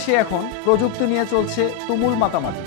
দেশে এখন প্রযুক্তি নিয়ে চলছে তুমুল মাতামাতি।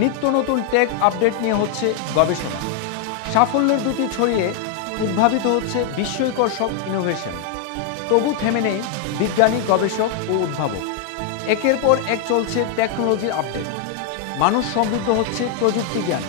নিত্য নতুন টেক আপডেট নিয়ে হচ্ছে গবেষণা। সাফল্যের দুটি ছড়িয়ে উদ্ভাবিত হচ্ছে বিস্ময়কর সব ইনোভেশন। তবু থেমে নেই বিজ্ঞানী, গবেষক ও উদ্ভাবক। একের পর এক চলছে টেকনোলজির আপডেট। মানুষ সমৃদ্ধ হচ্ছে প্রযুক্তি জ্ঞান।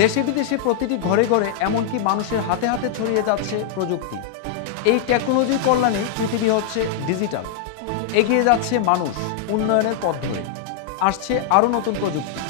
দেশে বিদেশে প্রতিটি ঘরে ঘরে, এমনকি মানুষের হাতে হাতে ছড়িয়ে যাচ্ছে প্রযুক্তি। এই টেকনোলজির কল্যাণে পৃথিবী হচ্ছে ডিজিটাল। এগিয়ে যাচ্ছে মানুষ উন্নয়নের পথ ধরে। আসছে আরও নতুন প্রযুক্তি।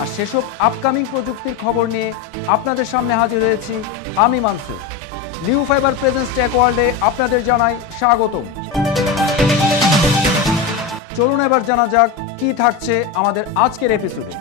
আর সেসব আপকামিং প্রযুক্তির খবর নিয়ে আপনাদের সামনে হাজির হয়েছি আমি Mansoor. New fibre presence tech ওয়ার্ল্ডে আপনাদের জানাই স্বাগতম। চলুন এবার জানা যাক কি থাকছে আমাদের আজকের এপিসোডে।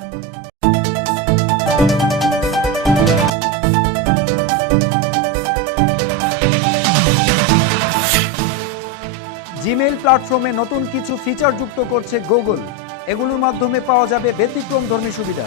জিমেইল প্ল্যাটফর্মে নতুন কিছু ফিচার যুক্ত করছে গুগল। এগুলোর মাধ্যমে পাওয়া যাবে ব্যতিক্রমধর্মী সুবিধা।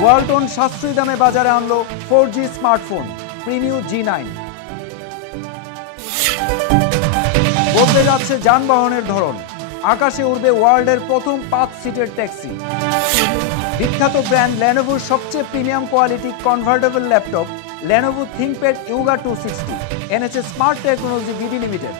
ওয়ালটন সাশ্রয়ী দামে বাজারে আনলো 4G স্মার্টফোন প্রিমিও G9। বদলে যাচ্ছে যানবাহনের ধরন। আকাশে উড়বে ওয়ার্ল্ডের প্রথম 5 সিটের ট্যাক্সি। বিখ্যাত ব্র্যান্ড লেনোভোর সবচেয়ে premium quality convertible laptop Lenovo ThinkPad Yoga 260 এনেছে স্মার্ট টেকনোলজি বিডি লিমিটেড।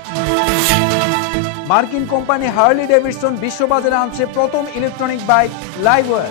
মার্কিন কোম্পানি হার্লি ডেভিডসন বিশ্ববাজারে আনছে প্রথম ইলেকট্রনিক বাইক লাইভওয়্যার।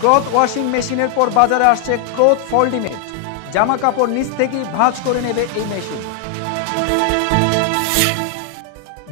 ক্লথ ওয়াশিং মেশিনের পর বাজারে আসছে ক্লথ ফোল্ডিমেট। জামা কাপড় নিচ থেকেই ভাঁজ করে নেবে এই মেশিন।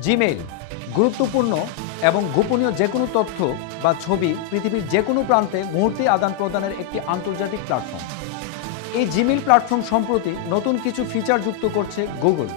জিমেইল গুরুত্বপূর্ণ এবং গোপনীয় যে কোনো তথ্য বা ছবি পৃথিবীর যে কোনো প্রান্তে মুহূর্তে আদান প্রদানের একটি আন্তর্জাতিক প্ল্যাটফর্ম। এই জিমেইল প্ল্যাটফর্ম সম্প্রতি নতুন কিছু ফিচার যুক্ত করছে গুগল।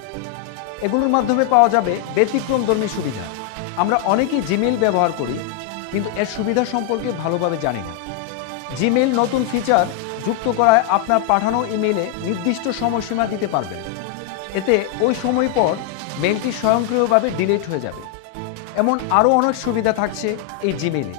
এগুলোর মাধ্যমে পাওয়া যাবে ব্যতিক্রমধর্মী সুবিধা। আমরা অনেকেই জিমেইল ব্যবহার করি, কিন্তু এর সুবিধা সম্পর্কে ভালোভাবে জানি না। জিমেইল নতুন ফিচার যুক্ত করায় আপনার পাঠানো ইমেইলে নির্দিষ্ট সময়সীমা দিতে পারবেন। এতে ওই সময় পর মেইলটি স্বয়ংক্রিয়ভাবে ডিলিট হয়ে যাবে। এমন আরও অনেক সুবিধা থাকছে এই জিমেইলে।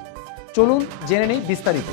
চলুন জেনে নেই বিস্তারিত।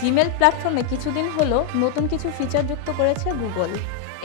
জিমেইল প্ল্যাটফর্মে কিছুদিন হলো নতুন কিছু ফিচার যুক্ত করেছে গুগল।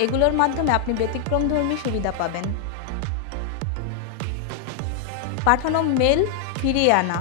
এগুলোর মাধ্যমে আপনি ব্যতিক্রমধর্মী সুবিধা পাবেন। পাঠানো মেল ফিরিয়ে আনা।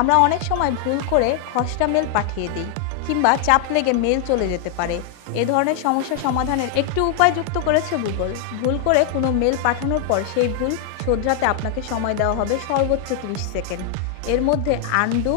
আমরা অনেক সময় ভুল করে খসড়া মেল পাঠিয়ে দিই, কিংবা চাপ লেগে মেল চলে যেতে পারে। এ ধরনের সমস্যা সমাধানের একটি উপায় যুক্ত করেছে গুগল। ভুল করে কোনো মেল পাঠানোর পর সেই ভুল শোধরাতে আপনাকে সময় দেওয়া হবে সর্বোচ্চ 30 সেকেন্ড। এর মধ্যে আনডু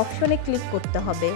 অপশনে ক্লিক করতে হবে।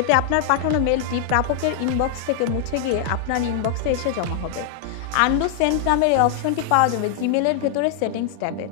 এতে আপনার পাঠানো মেলটি প্রাপকের ইনবক্স থেকে মুছে গিয়ে আপনার ইনবক্সে এসে জমা হবে। আনডু সেন্ড নামের এই অপশনটি পাওয়া যাবে জিমেলের ভেতরে সেটিংস ট্যাবে।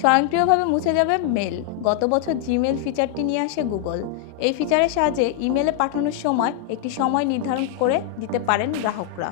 স্বয়ংক্রিয়ভাবে মুছে যাবে মেল। গত বছর জিমেল ফিচারটি নিয়ে আসে গুগল। এই ফিচারের সাহায্যে ইমেলে পাঠানোর সময় একটি সময় নির্ধারণ করে দিতে পারেন গ্রাহকরা।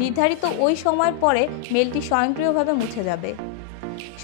নির্ধারিত ওই সময়ের পরে মেলটি স্বয়ংক্রিয়ভাবে মুছে যাবে।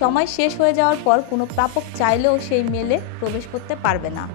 সময় শেষ হয়ে যাওয়ার পর কোনো প্রাপক চাইলেও সেই মেলে প্রবেশ করতে পারবে না।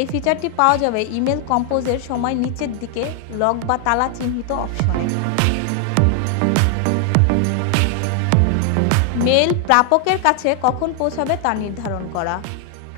এই ফিচারটি পাওয়া যাবে ইমেল কম্পোজের সময় নিচের দিকে লক বা তালা চিহ্নিত অপশনে। মেল প্রাপকের কাছে কখন পৌঁছাবে তা নির্ধারণ করা।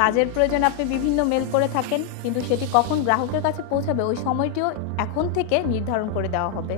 কাজের প্রয়োজনে আপনি বিভিন্ন মেল করে থাকেন, কিন্তু সেটি কখন গ্রাহকের কাছে পৌঁছাবে ওই সময়টিও এখন থেকে নির্ধারণ করে দেওয়া হবে।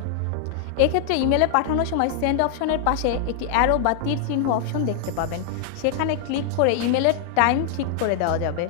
এক্ষেত্রে ইমেলে পাঠানোর সময় সেন্ড অপশনের পাশে একটি অ্যারো বা তীর চিহ্ন অপশন দেখতে পাবেন। সেখানে ক্লিক করে ইমেলের টাইম ঠিক করে দেওয়া যাবে।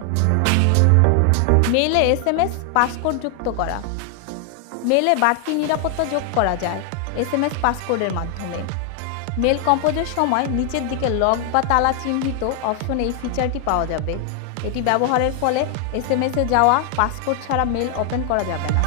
মেইলে SMS পাসকোড যুক্ত করা। মেইলে বাড়তি নিরাপত্তা যোগ করা যায় SMS পাসকোডের মাধ্যমে। মেল কম্পোজের সময় নিচের দিকে লক বা তালা চিহ্নিত অপশনে এই ফিচারটি পাওয়া যাবে। এটি ব্যবহারের ফলে SMS-এ যাওয়া পাসকোড ছাড়া মেল ওপেন করা যাবে না।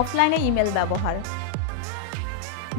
অফলাইনে ইমেল ব্যবহার।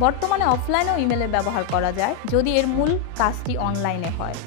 বর্তমানে অফলাইনেও ইমেলের ব্যবহার করা যায়, যদি এর মূল কাজটি অনলাইনে হয়।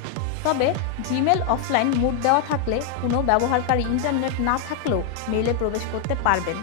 তবে জিমেল অফলাইন মোড দেওয়া থাকলে কোনো ব্যবহারকারী ইন্টারনেট না থাকলেও মেইলে প্রবেশ করতে পারবেন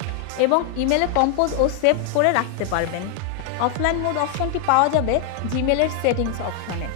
এবং ইমেলে কম্পোজ ও সেভ করে রাখতে পারবেন। অফলাইন মোড অপশনটি পাওয়া যাবে জিমেলের সেটিংস অপশনে।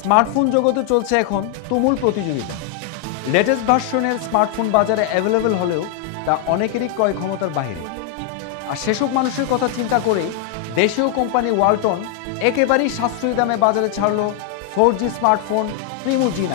স্মার্টফোন জগতে চলছে এখন তুমুল প্রতিযোগিতা। লেটেস্ট ভার্সনের স্মার্টফোন বাজারে অ্যাভেলেবেল হলেও তা অনেকেরই ক্রয় ক্ষমতার বাইরে। আর সেসব মানুষের কথা চিন্তা করে দেশীয় কোম্পানি ওয়ালটন একেবারেই সাশ্রয়ী দামে বাজারে ছাড়ল 4G স্মার্টফোন প্রিমো G9।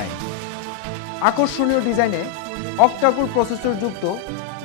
আকর্ষণীয় ডিজাইনে অক্টাকোর প্রসেসর যুক্ত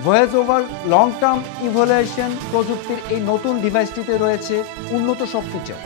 voice over long term evaluation প্রযুক্তির এই নতুন ডিভাইসটিতে রয়েছে উন্নত সব ফিচার।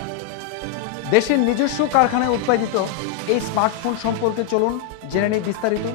দেশের নিজস্ব কারখানায় উৎপাদিত এই স্মার্টফোন সম্পর্কে চলুন জেনে নিই বিস্তারিত।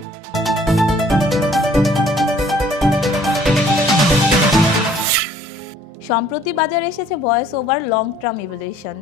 সম্প্রতি বাজারে এসেছে voice over long term evaluation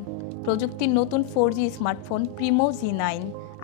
প্রযুক্তির নতুন 4G স্মার্টফোন প্রিমো G9।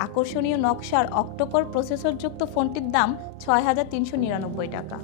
আকর্ষণীয় নকশার অক্টোকোর প্রসেসরযুক্ত ফোনটির দাম ৬,৩৯৯ টাকা।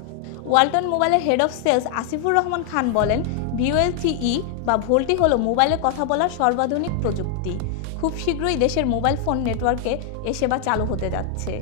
ওয়ালটন মোবাইলের head of sales Asifur Rahman Khan বলেন, VoLTE বা ভোল্টি হলো মোবাইলে কথা বলার সর্বাধুনিক প্রযুক্তি। খুব শীঘ্রই দেশের মোবাইল ফোন নেটওয়ার্কে এ সেবা চালু হতে যাচ্ছে।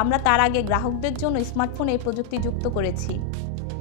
আমরা তার আগে গ্রাহকদের জন্য স্মার্টফোনে এই প্রযুক্তি যুক্ত করেছি।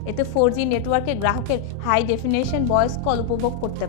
এতে 4G নেটওয়ার্কে গ্রাহকের হাই ডেফিনেশন ভয়েস কল উপভোগ করতে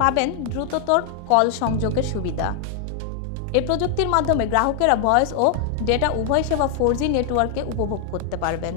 পাবেন দ্রুততর কল সংযোগের সুবিধা। এই প্রযুক্তির মাধ্যমে গ্রাহকেরা ভয়েস ও ডেটা উভয় সেবা 4G নেটওয়ার্কে উপভোগ করতে পারবেন।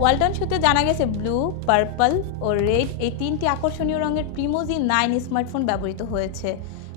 ওয়ালটন সূত্রে জানা গেছে, ব্লু, পার্পল ও রেড এই তিনটি আকর্ষণীয় রঙের প্রিমো G9 স্মার্টফোন ব্যবহৃত হয়েছে।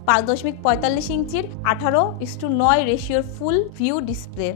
5.45 ইঞ্চির 18:9 রেশিওর ফুল ভিউ ডিসপ্লে।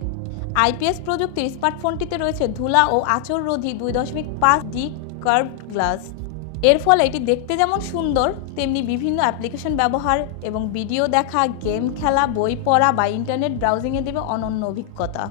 IPS প্রযুক্তির স্মার্টফোনটিতে রয়েছে ধুলা ও আঁচড় রোধী 2.5D কার্ভড গ্লাস। এর ফলে এটি দেখতে যেমন সুন্দর, তেমনি বিভিন্ন অ্যাপ্লিকেশন ব্যবহার এবং ভিডিও দেখা, গেম খেলা, বই পড়া বা ইন্টারনেট ব্রাউজিংয়ে দেবে অনন্য অভিজ্ঞতা।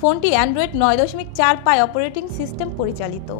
ফোনটি অ্যান্ড্রয়েড 9.4 পাই অপারেটিং সিস্টেম পরিচালিত।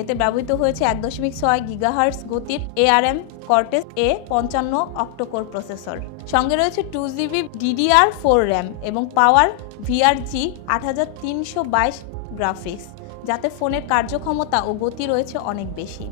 এতে ব্যবহৃত হয়েছে 1.6 গিগাহার্টজ গতির ARM Cortex A55 octa-core processor. সঙ্গে রয়েছে 2GB DDR4 RAM এবং পাওয়ার VRG 8322 গ্রাফিক্স, যাতে ফোনের কার্যক্ষমতা ও গতি রয়েছে অনেক বেশি।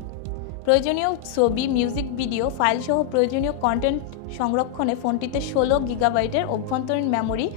প্রয়োজনীয় ছবি, মিউজিক, ভিডিও ফাইল সহ প্রয়োজনীয় কন্টেন্ট সংরক্ষণে ফোনটিতে 16 গিগাবাইটের অভ্যন্তরীণ মেমোরি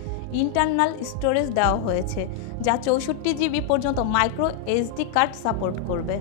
ইন্টারনাল স্টোরেজ দেওয়া হয়েছে, যা 64GB পর্যন্ত মাইক্রো SD কার্ড সাপোর্ট করবে।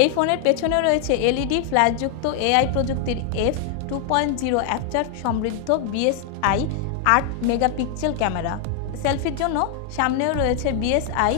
এই ফোনের পেছনে রয়েছে LED ফ্ল্যাশযুক্ত AI প্রযুক্তির f2.0 অ্যাপচার সমৃদ্ধ BSI 8 মেগাপিক্সেল ক্যামেরা। সেলফির জন্য সামনেও রয়েছে BSI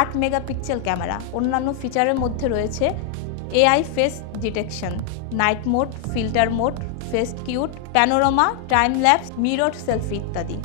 8 মেগাপিক্সেল ক্যামেরা। অন্যান্য ফিচারের মধ্যে রয়েছে AI face detection, night mode, filter mode, face cute, panorama, time lapse, mirror selfie ইত্যাদি।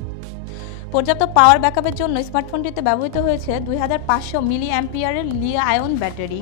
পর্যাপ্ত পাওয়ার ব্যাকআপের জন্য স্মার্টফোনটিতে ব্যবহৃত হয়েছে 2500 মিলিঅ্যাম্পিয়ারের লিথিয়াম ব্যাটারি।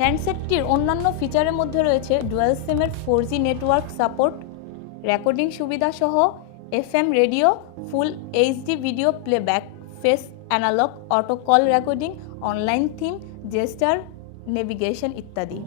হ্যান্ডসেটটির অন্যান্য ফিচারের মধ্যে রয়েছে ডুয়াল সিমের 4G নেটওয়ার্ক সাপোর্ট, রেকর্ডিং সুবিধা সহ FM radio, full HD video playback, face analogue auto call recording, online theme, gesture navigation ইত্যাদি।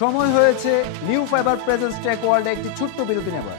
সময় হয়েছে নিউ ফাইবার প্রেজেন্স টেক ওয়ার্ল্ডে একটি ছোট্ট বিরতি নেবার।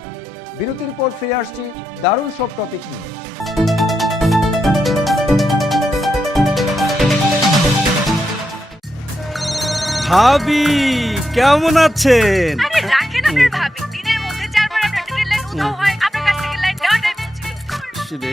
বিরতির পর ফিরে আসছি দারুণ সব টপিক নিয়ে। ভাবি কেমন আছেন? আরে রাখেন আপনার ভাবি, দিনের মধ্যে 4 বার আপনার ডেটের লাইন উঠাও হয়, আপনার কাছ থেকে লাইন দেওয়া টাইম ছিল।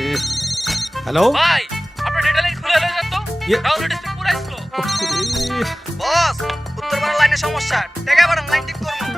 হ্যালো ভাই, আপনার ডেটা লাইন খুলে হয়ে যেত, ডাউনলোড স্পিড পুরো স্লো। বস, উত্তরপাড়ার লাইনে সমস্যা, টেকা বাড়ান, লাইন ঠিক করুন।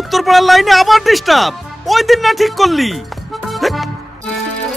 উত্তরপাড়ার লাইনে আবার ডিস্টার্ব। ওই দিন না ঠিক করলি?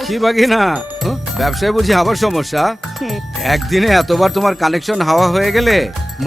কি বাকি না ব্যবসায় বুঝি আবার সমস্যা? একদিনে এতবার তোমার কানেকশন হাওয়া হয়ে গেলে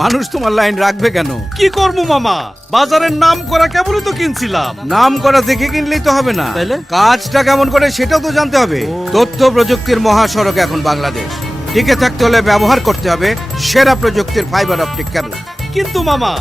মানুষ তোমার লাইন রাখবে কেন? কি করবো মামা, বাজারের নাম করা কেবলই তো কিনছিলাম। নাম করা দেখে কিনলেই তো হবে না, তাইলে? কাজটা কেমন করে সেটাও তো জানতে হবে। তথ্য প্রযুক্তির মহাসড়ক এখন বাংলাদেশ। টিকে থাকতে হলে ব্যবহার করতে হবে সেরা প্রযুক্তির ফাইবার অপটিক কেবল। কিন্তু মামা,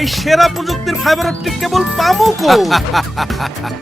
এই সেরা প্রযুক্তির ফাইবার অপটিক কেবল পাবো কই?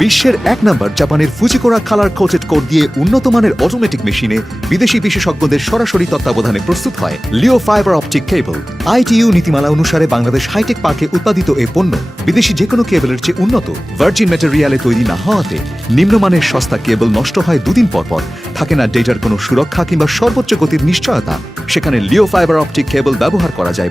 বিশ্বের 1 নম্বর জাপানের ফুজিকোরা কালার কোটেড কোড দিয়ে উন্নত মানের অটোমেটিক মেশিনে বিদেশি বিশেষজ্ঞদের সরাসরি তত্ত্বাবধানে প্রস্তুত হয় লিও ফাইবার অপটিক কেবল। ITU নীতিমালা অনুসারে বাংলাদেশ হাইটেক পার্কে উৎপাদিত এই পণ্য বিদেশি যে কোনো কেবলের চেয়ে উন্নত। ভার্জিন ম্যাটেরিয়ালে তৈরি না হওয়াতে নিম্নমানের সস্তা কেবল নষ্ট হয় 2 দিন পর পর, থাকে না ডেটার কোনো সুরক্ষা কিংবা সর্বোচ্চ গতির নিশ্চয়তা। সেখানে লিও ফাইবার অপটিক কেবল ব্যবহার করা যায়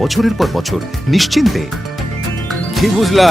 বছরের পর বছর নিশ্চিন্তে। কি বুঝলা?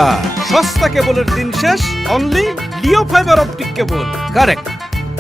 সস্তা কেবলের দিন শেষ, অনলি লিও ফাইবার অপটিক কেবল। কারেক্ট,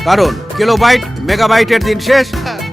কারণ কিলোবাইট মেগাবাইটের দিন শেষ,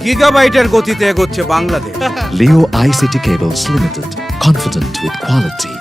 গিগাবাইটের গতিতে এগোচ্ছে Bangladesh. Leo ICT Cables Limited, confident with quality.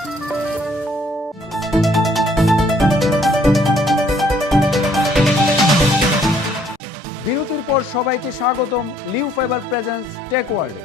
সবাইকে স্বাগতম লিও ফাইবার প্রেজেন্স টেক ওয়ার্ল্ডে।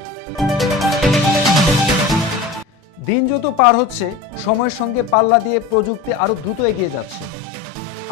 দিন যত পার হচ্ছে সময়ের সঙ্গে পাল্লা দিয়ে প্রযুক্তি আরো দ্রুত এগিয়ে যাচ্ছে।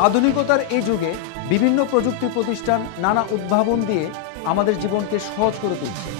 আধুনিকতার এই যুগে বিভিন্ন প্রযুক্তি প্রতিষ্ঠান নানা উদ্ভাবন দিয়ে আমাদের জীবনকে সহজ করে তুলছে।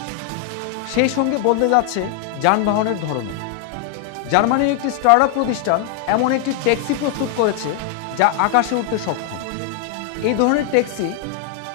সেই সঙ্গে বদলে যাচ্ছে যানবাহনের ধরনও। জার্মানির একটি স্টার্টআপ প্রতিষ্ঠান এমন একটি ট্যাক্সি প্রস্তুত করেছে যা আকাশে উঠতে সক্ষম। এই ধরনের ট্যাক্সি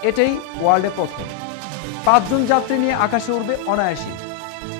এটাই ওয়ার্ল্ডে প্রথম। 5 জন যাত্রী নিয়ে আকাশে উঠবে অনায়াসে।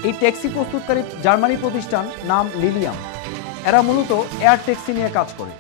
এই ট্যাক্সি প্রস্তুতকারী জার্মানি প্রতিষ্ঠান নাম লিলিয়াম। এরা মূলত এয়ার ট্যাক্সি নিয়ে কাজ করে।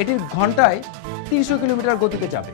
এটি ঘন্টায় 300 কিলোমিটার গতিতে যাবে।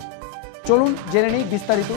চলুন জেনে নিই বিস্তারিত।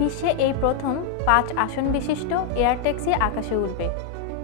বিশ্বে এই প্রথম 5 আসন বিশিষ্ট এয়ার ট্যাক্সি আকাশে উড়বে।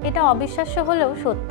এটা অবিশ্বাস্য হলেও সত্য।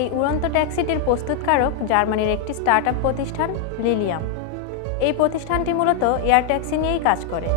এই উড়ন্ত ট্যাক্সিটির প্রস্তুতকারক জার্মানির একটি স্টার্টআপ প্রতিষ্ঠান লিলিয়াম। এই প্রতিষ্ঠানটি মূলত এয়ার ট্যাক্সি নিয়েই কাজ করে।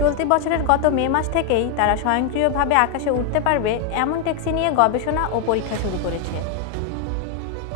চলতি বছরের গত মে মাস থেকেই তারা স্বয়ংক্রিয়ভাবে আকাশে উঠতে পারবে এমন ট্যাক্সি নিয়ে গবেষণা ও পরীক্ষা শুরু করেছে।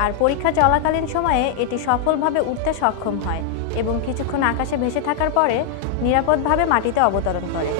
আর পরীক্ষা চলাকালীন সময়ে এটি সফলভাবে উঠতে সক্ষম হয় এবং কিছুক্ষণ আকাশে ভেসে থাকার পরে নিরাপদভাবে মাটিতে অবতরণ করে।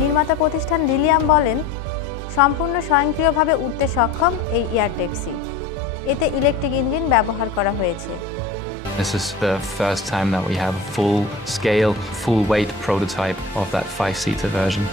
নির্মাতা প্রতিষ্ঠান লিলিয়াম বলেন, সম্পূর্ণ স্বয়ংক্রিয়ভাবে উঠতে সক্ষম এই এয়ার ট্যাক্সি। এতে ইলেকট্রিক ইঞ্জিন ব্যবহার করা হয়েছে। This is the first time that we have a full-scale, full-weight prototype of that 5-seater version.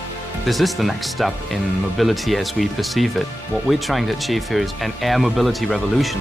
This is the next step in mobility as we perceive it. What we're trying to achieve here is an air mobility revolution.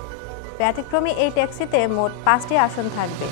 ব্যতিক্রমী এই ট্যাক্সিতে মোট 5টি আসন থাকবে,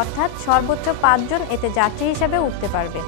অর্থাৎ সর্বোচ্চ 5 জন এতে যাত্রী হিসেবে উঠতে পারবেন।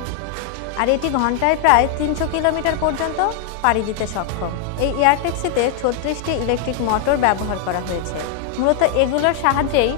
আর এটি ঘন্টায় প্রায় 300 কিলোমিটার পর্যন্ত পাড়ি দিতে সক্ষম। এই এয়ার ট্যাক্সিতে 36টি ইলেকট্রিক মোটর ব্যবহার করা হয়েছে। মূলত এগুলোর সাহায্যেই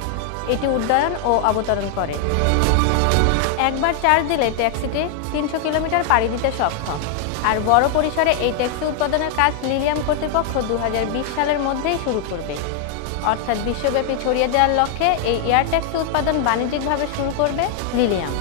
এটি উড্ডয়ন ও অবতরণ করে। একবার চার্জ দিলে ট্যাক্সিটি 300 কিলোমিটার পাড়ি দিতে সক্ষম। আর বড় পরিসরে এই ট্যাক্সি উৎপাদনের কাজ লিলিয়াম কর্তৃপক্ষ 2020 সালের মধ্যেই শুরু করবে। অর্থাৎ বিশ্বব্যাপী ছড়িয়ে দেওয়ার লক্ষ্যে এই এয়ার ট্যাক্সি উৎপাদন বাণিজ্যিকভাবে শুরু করবে লিলিয়াম।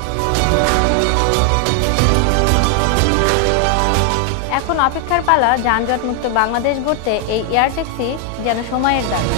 এখন অপেক্ষার পালা যানজট মুক্ত বাংলাদেশ গড়তে এই এয়ার ট্যাক্সি যেন সময়ের দাবি।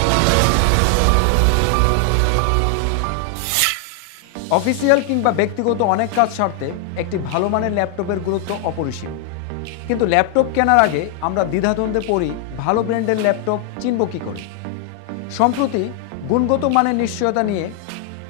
অফিসিয়াল কিংবা ব্যক্তিগত অনেক কাজ সারতে একটি ভালো মানের ল্যাপটপের গুরুত্ব অপরিসীম। কিন্তু ল্যাপটপ কেনার আগে আমরা দ্বিধাদ্বন্দ্বে পড়ি, ভালো ব্র্যান্ডের ল্যাপটপ চিনব কী করে। সম্প্রতি গুণগত মানের নিশ্চয়তা নিয়ে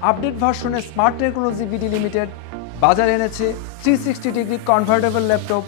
আপডেট ভার্সনের স্মার্ট টেকনোলজি বিডি লিমিটেড বাজারে এনেছে 360 degree convertible laptop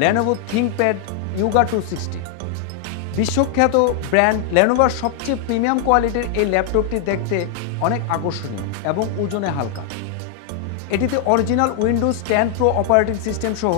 Lenovo ThinkPad Yoga 260। বিশ্বখ্যাত ব্র্যান্ড লেনোভোর সবচেয়ে প্রিমিয়াম কোয়ালিটির এই ল্যাপটপটি দেখতে অনেক আকর্ষণীয় এবং ওজনে হালকা। এটিতে original Windows 10 pro operating system সহ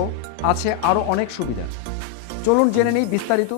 আছে আরও অনেক সুবিধা। চলুন জেনে নিই বিস্তারিত।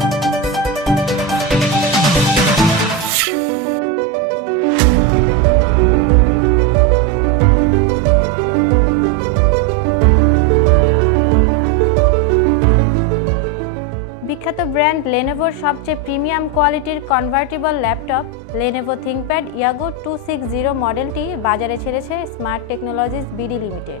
বিখ্যাত ব্র্যান্ড লেনোভোর সবচেয়ে প্রিমিয়াম কোয়ালিটির কনভার্টেবল ল্যাপটপ লেনোভো থিংকপ্যাড ইয়াগো 260 মডেলটি বাজারে ছেড়েছে স্মার্ট টেকনোলজিস বিডি লিমিটেড।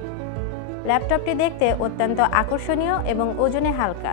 ল্যাপটপটি দেখতে অত্যন্ত আকর্ষণীয় এবং ওজনে হালকা।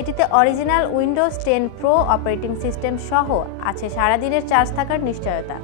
এটিতে original Windows 10 pro operating system সহ আছে সারাদিনের চার্জ থাকার নিশ্চয়তা।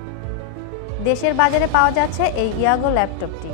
দেশের বাজারে পাওয়া যাচ্ছে এই ইয়াগো ল্যাপটপটি।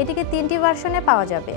এটিকে 3টি ভার্সনে পাওয়া যাবে।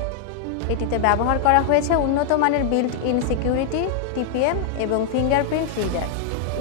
এটিতে ব্যবহার করা হয়েছে উন্নত মানের বিল্ট ইন সিকিউরিটি, টিপিএম এবং ফিঙ্গারপ্রিন্ট রিডার।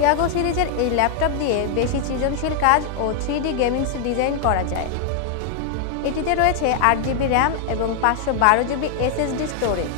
ইয়াগো সিরিজের এই ল্যাপটপ দিয়ে বেশি সৃজনশীল কাজ ও 3D গেমিং ডিজাইন করা যায়। এটিতে রয়েছে 8 জিবি র্যাম এবং 512 জিবি এসএসডি স্টোরেজ,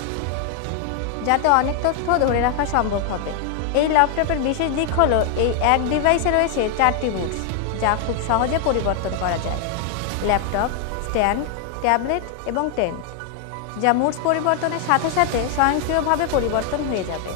যাতে অনেক তথ্য ধরে রাখা সম্ভব হবে। এই ল্যাপটপের বিশেষ দিক হলো এই এক ডিভাইসে রয়েছে 4টি মুডস, যা খুব সহজে পরিবর্তন করা যায়। ল্যাপটপ, স্ট্যান্ড, ট্যাবলেট এবং টেন্ট, যা মুডস পরিবর্তনের সাথে সাথে স্বয়ংক্রিয়ভাবে পরিবর্তন হয়ে যাবে।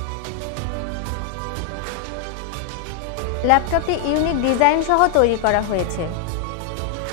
ল্যাপটপটি ইউনিক ডিজাইন সহ তৈরি করা হয়েছে।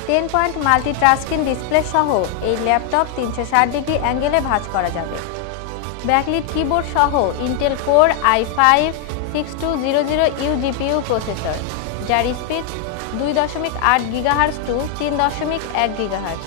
10 পয়েন্ট মাল্টি টাচস্ক্রিন ডিসপ্লে সহ এই ল্যাপটপ 360 ডিগ্রি অ্যাঙ্গেলে ভাঁজ করা যাবে। ব্যাকলিট কিবোর্ড সহ Intel core i5 6200U GPU processor, যার স্পিড 2.8 গিগাহার্জ টু 3.1 গিগাহার্জ।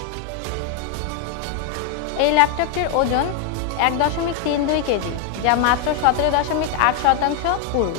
এই ল্যাপটপটির ওজন 1.32 কেজি, যা মাত্র 17.8% পুরু।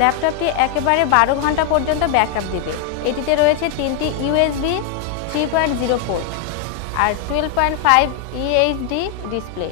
ল্যাপটপটি একেবারে 12 ঘন্টা পর্যন্ত ব্যাকআপ দিবে। এটিতে রয়েছে 3টি USB 3.0 পোর্ট আর 12.5 EHD ডিসপ্লে,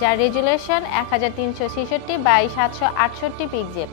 যার রেজুলেশন 1366x768 পিক্সেল।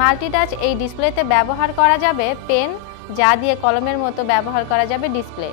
মাল্টিটাচ এই ডিসপ্লেতে ব্যবহার করা যাবে পেন, যা দিয়ে কলমের মতো ব্যবহার করা যাবে ডিসপ্লে।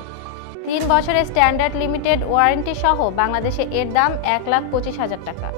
3 বছরের স্ট্যান্ডার্ড লিমিটেড ওয়ারেন্টি সহ বাংলাদেশে এর দাম 1,25,000 টাকা।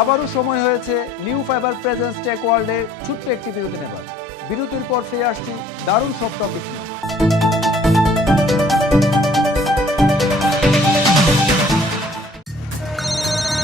আবারও সময় হয়েছে লিও ফাইবার প্রেজেন্স টেক ওয়ার্ল্ডের ছোট্ট একটি বিরতি নেবার। বিরতির পর ফিরে আসছি দারুণ সব টপিক নিয়ে।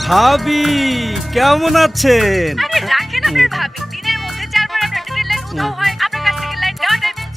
ভাবি কেমন আছেন? আরে রাখেন আপনার ভাবি, দিনের মধ্যে 4 বার আপনার ডিটেইল লাইন উধাও হয়, আপনার কাছ থেকে লাইন নেওয়াটাই ভুল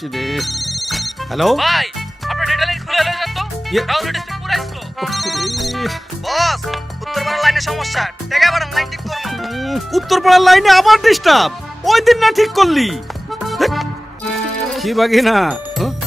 ছিল। হ্যালো, ভাই আপনার ডেটা লাইন খুলে যান তো, ডাউনলোড স্পিড পুরো স্লো। বস উত্তরপাড়ার লাইনে সমস্যা, টেকা বাড়ান লাইন ঠিক করুন। উত্তরপাড়ার লাইনে আবার ডিস্টার্ব। ওই দিন না ঠিক করলি? কি বাকি না,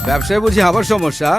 ব্যবসায় বুঝি আবার সমস্যা?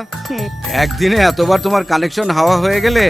একদিনে এতবার তোমার কানেকশন হাওয়া হয়ে গেলে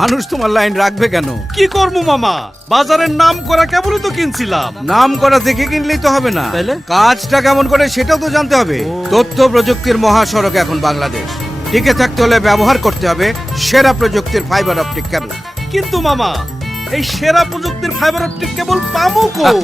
মানুষ তোমার লাইন রাখবে কেন? কি করবো মামা, বাজারের নাম করা কেবলই তো কিনছিলাম। নাম করা দেখে কিনলেই তো হবে না, তাইলে? কাজটা কেমন করে সেটাও তো জানতে হবে। তথ্য প্রযুক্তির মহাসড়ক এখন বাংলাদেশ, টিকে থাকতে হলে ব্যবহার করতে হবে সেরা প্রযুক্তির ফাইবার অপটিক কেবল। কিন্তু মামা, এই সেরা প্রযুক্তির ফাইবার অপটিক কেবল পাবো কই?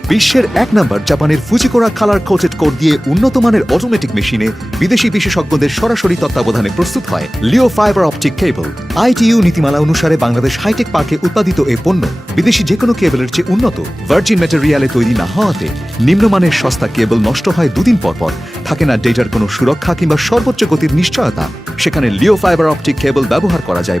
বিশ্বের 1 নম্বর জাপানের ফুজিকোরা কালার কোটেড কোড দিয়ে উন্নত মানের অটোমেটিক মেশিনে বিদেশি বিশেষজ্ঞদের সরাসরি তত্ত্বাবধানে প্রস্তুত হয় লিও ফাইবার অপটিক কেবল। ITU নীতিমালা অনুসারে বাংলাদেশ হাইটেক পার্কে উৎপাদিত এই পণ্য বিদেশি যে কোনো কেবলের চেয়ে উন্নত। ভার্জিন ম্যাটেরিয়ালে তৈরি না হওয়াতে নিম্নমানের সস্তা কেবল নষ্ট হয় 2 দিন পর পর, থাকে না ডেটার কোনো সুরক্ষা কিংবা সর্বোচ্চ গতির নিশ্চয়তা। সেখানে লিও ফাইবার অপটিক কেবল ব্যবহার করা যায়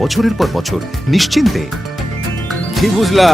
বছরের পর বছর নিশ্চিন্তে। কি বুঝলা?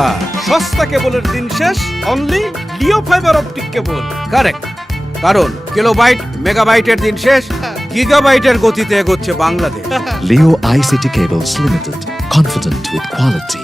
সস্তা কেবলের দিন শেষ, অনলি লিও ফাইবার অপটিক কেবল। কারেক্ট, কারণ কিলোবাইট মেগাবাইটের দিন শেষ, গিগাবাইটের গতিতে এগোচ্ছে Bangladesh. Leo ICT Cables Limited, confident with quality.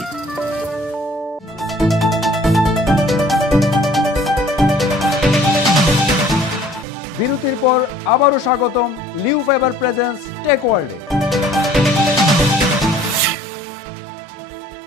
বিরতির পর আবারও স্বাগতম লিও ফাইবার প্রেজেন্স টেক ওয়ার্ল্ডে।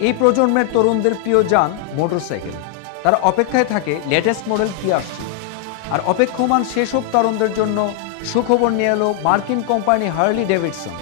এই প্রজন্মের তরুণদের প্রিয় যান মোটরসাইকেল। তারা অপেক্ষায় থাকে লেটেস্ট মডেল কি আসছে। আর অপেক্ষমান সেসব তরুণদের জন্য সুখবর নিয়ে এলো মার্কিন কোম্পানি হার্লি ডেভিডসন।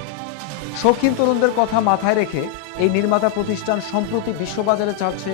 শৌখিন তরুণদের কথা মাথায় রেখে এই নির্মাতা প্রতিষ্ঠান সম্প্রতি বিশ্ববাজারে ছাড়ছে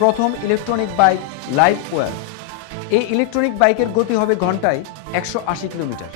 প্রথম ইলেকট্রনিক বাইক লাইভ ওয়্যার। এই ইলেকট্রনিক বাইকের গতি হবে ঘন্টায় 180 কিলোমিটার।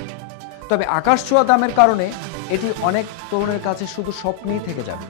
তবে আকাশ ছোঁয়া দামের কারণে এটি অনেক তরুণের কাছে শুধু স্বপ্নই থেকে যাবে।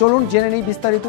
চলুন জেনে নেই বিস্তারিত।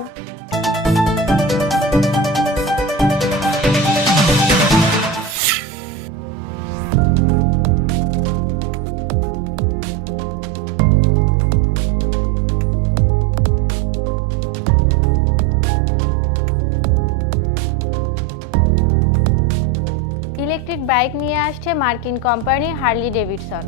ইলেকট্রিক বাইক নিয়ে আসছে মার্কিন কোম্পানি হার্লি ডেভিডসন।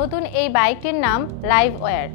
নতুন এই বাইকটির নাম লাইভ ওয়্যার।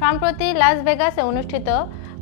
সম্প্রতি লাস ভেগাসে অনুষ্ঠিত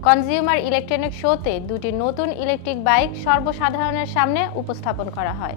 কনজিউমার ইলেকট্রনিক শোতে 2টি নতুন ইলেকট্রিক বাইক সর্বসাধারণের সামনে উপস্থাপন করা হয়।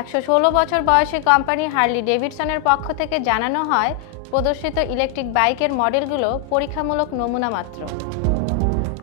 $116 বছর বয়সী কোম্পানি হার্লি ডেভিডসনের পক্ষ থেকে জানানো হয়, প্রদর্শিত ইলেকট্রিক বাইকের মডেলগুলো পরীক্ষামূলক নমুনা মাত্র।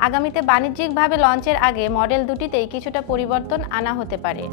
আগামীতে বাণিজ্যিকভাবে লঞ্চের আগে মডেল দুটিতেই কিছুটা পরিবর্তন আনা হতে পারে।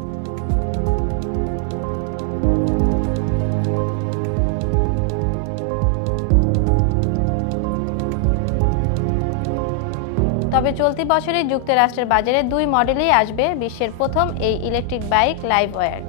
তবে চলতি বছরে যুক্তরাষ্ট্রের বাজারে 2 মডেলেই আসবে বিশ্বের প্রথম এই ইলেকট্রিক বাইক লাইভওয়্যার।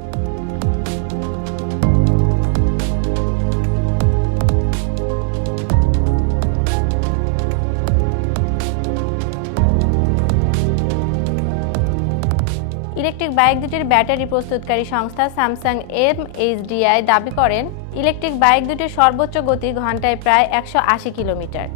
ইলেকট্রিক বাইক দুটির ব্যাটারি প্রস্তুতকারী সংস্থা স্যামসাং MHDI দাবি করেন ইলেকট্রিক বাইক দুটির সর্বোচ্চ গতি ঘন্টায় প্রায় 180 কিলোমিটার।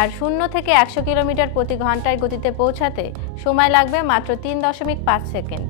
আর 0 থেকে 100 কিলোমিটার প্রতি ঘন্টার গতিতে পৌঁছাতে সময় লাগবে মাত্র 3.5 সেকেন্ড।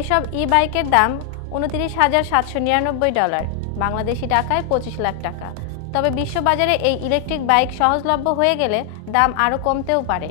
এসব ই-বাইকের দাম $29,799, বাংলাদেশি টাকায় 25 লাখ টাকা। তবে বিশ্ববাজারে এই ইলেকট্রিক বাইক সহজলভ্য হয়ে গেলে দাম আরও কমতেও পারে।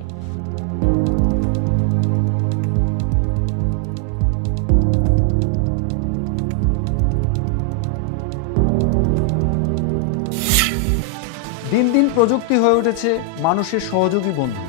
দিন দিন প্রযুক্তি হয়ে উঠেছে মানুষের সহযোগী বন্ধু।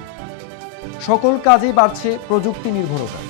সকল কাজেই বাড়ছে প্রযুক্তি নির্ভরতা।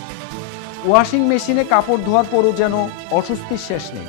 ওয়াশিং মেশিনে কাপড় ধোয়ার পরও যেন অস্বস্তির শেষ নেই।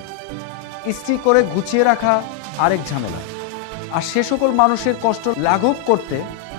ইস্ত্রি করে গুছিয়ে রাখা আরেক ঝামেলা। আর সে সকল মানুষের কষ্ট লাঘব করতে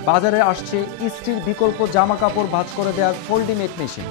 বাজারে আসছে ইস্ত্রির বিকল্প জামা কাপড় ভাঁজ করে দেওয়ার ফোল্ডিমেট মেশিন।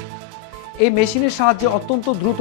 এই মেশিনের সাহায্যে অত্যন্ত দ্রুত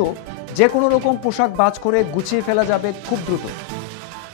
যে কোনো রকম পোশাক ভাঁজ করে গুছিয়ে ফেলা যাবে খুব দ্রুত।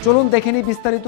চলুন দেখে নিই বিস্তারিত।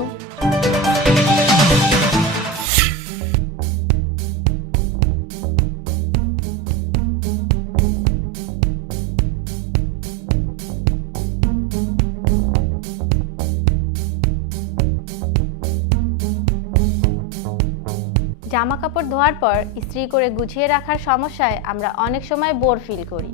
জামা কাপড় ধোয়ার পর ইস্ত্রি করে গুছিয়ে রাখার সমস্যায় আমরা অনেক সময় বোর ফিল করি,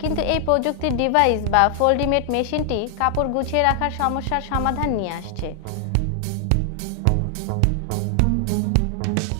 কিন্তু এই প্রযুক্তির ডিভাইস বা ফোল্ডিমেট মেশিনটি কাপড় গুছিয়ে রাখার সমস্যার সমাধান নিয়ে আসছে।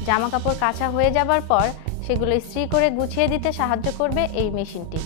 জামা কাপড় কাঁচা হয়ে যাবার পর সেগুলো ইস্ত্রি করে গুছিয়ে দিতে সাহায্য করবে এই মেশিনটি।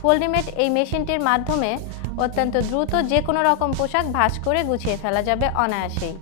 ফোল্ডিমেট এই মেশিনটির মাধ্যমে অত্যন্ত দ্রুত যে কোনো রকম পোশাক ভাঁজ করে গুছিয়ে ফেলা যাবে অনায়াসেই।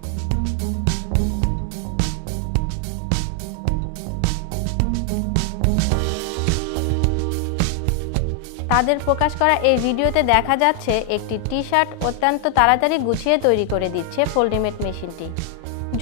তাদের প্রকাশ করা এই ভিডিওতে দেখা যাচ্ছে একটি টি-শার্ট অত্যন্ত তাড়াতাড়ি গুছিয়ে তৈরি করে দিচ্ছে ফোল্ডিমেট মেশিনটি।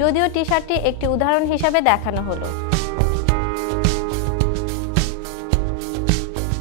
যদিও টি-শার্টটি একটি উদাহরণ হিসাবে দেখানো হলো।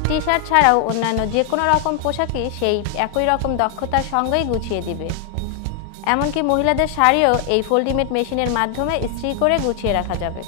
টি-শার্ট ছাড়াও অন্যান্য যে কোনো রকম পোশাকই সেই একই রকম দক্ষতার সঙ্গেই গুছিয়ে দিবে। এমনকি মহিলাদের শাড়িও এই ফোল্ডিমেট মেশিনের মাধ্যমে ইস্ত্রি করে গুছিয়ে রাখা যাবে।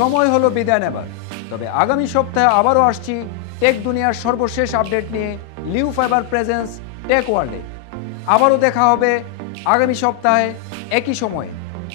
সময় হলো বিদায় নেবার। তবে আগামী সপ্তাহে আবারও আসছি টেক দুনিয়ার সর্বশেষ আপডেট নিয়ে লিও ফাইবার প্রেজেন্স টেক ওয়ার্ল্ডে। আবারও দেখা হবে আগামী সপ্তাহে একই সময়ে।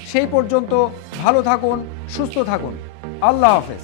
সেই পর্যন্ত ভালো থাকুন, সুস্থ থাকুন। আল্লাহ হাফেজ।